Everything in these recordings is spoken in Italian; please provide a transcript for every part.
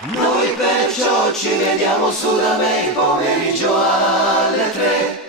Noi perciò ci vediamo su da me il pomeriggio alle 3.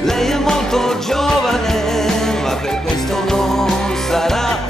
Lei è molto giovane, ma per questo non sarà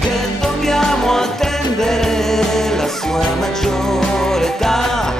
che dobbiamo attendere la sua maggiore età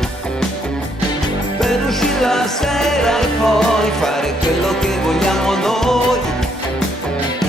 per uscire la sera e poi fare quello che vogliamo noi.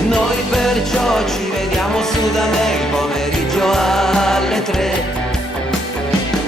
Noi perciò ci vediamo su da me il pomeriggio alle 3.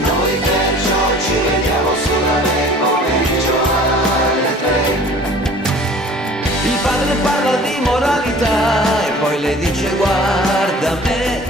Noi perciò ci vediamo su da me il pomeriggio alle 3. Il padre parla di moralità e poi le dice guarda me,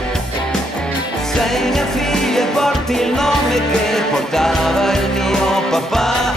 sei mia figlia e porti il nome che portava il mio papà.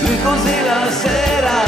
Lui così la sera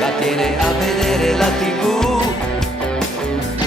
la tiene a vedere la TV.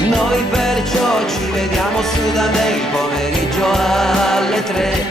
Noi perciò ci vediamo su da me il pomeriggio alle 3.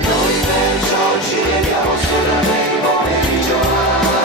Noi perciò ci vediamo su da me il pomeriggio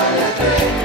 alle 3.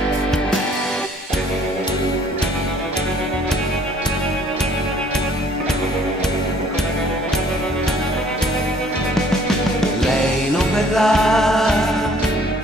Lei non verrà,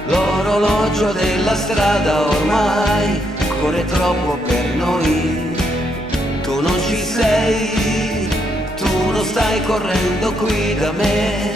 l'orologio della strada ormai corre troppo per noi. Tu non ci sei, tu non stai correndo qui da me,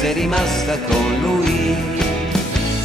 sei rimasta con lui.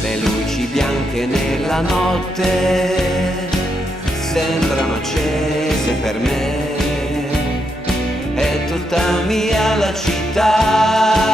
Le luci bianche nella notte sembrano accese per me, è tutta mia la città.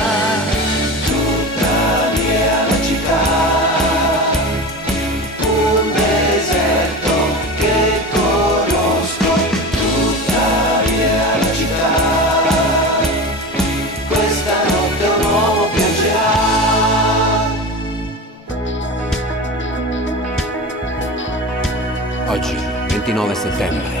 Oggi, 29 settembre,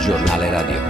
giornale radio.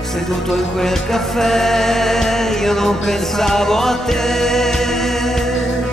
Seduto in quel caffè io non pensavo a te,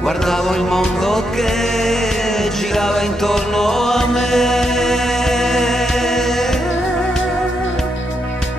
guardavo il mondo che girava intorno a me,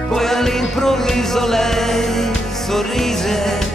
poi all'improvviso lei sorrise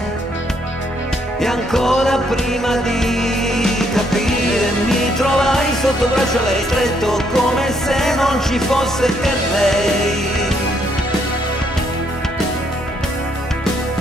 e ancora prima di capire mi trovai sotto braccio lei stretto come se non ci fosse che lei.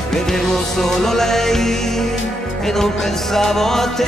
Vedevo solo lei e non pensavo a te.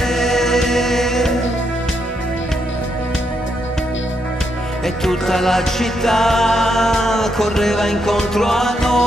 E tutta la città correva incontro a noi.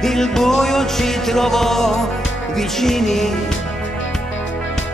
Il buio ci trovò vicini,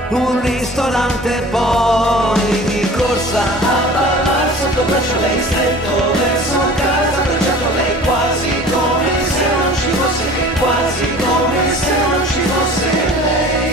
un ristorante poi di corsa a ballare sotto braccio lei stretto verso casa, abbracciato lei quasi come se non ci fosse, quasi come se non ci fosse lei.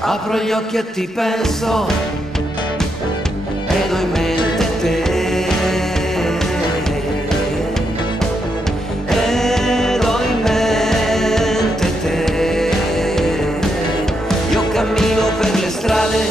Apro gli occhi e ti penso ed ho in mente te, ed ho in mente te. Io cammino per le strade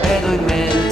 ed ho in mente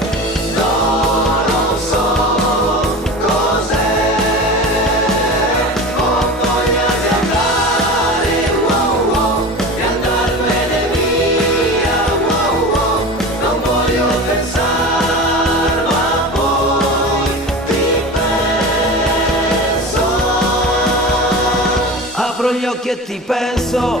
Apro gli occhi e ti penso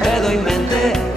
ed ho in mente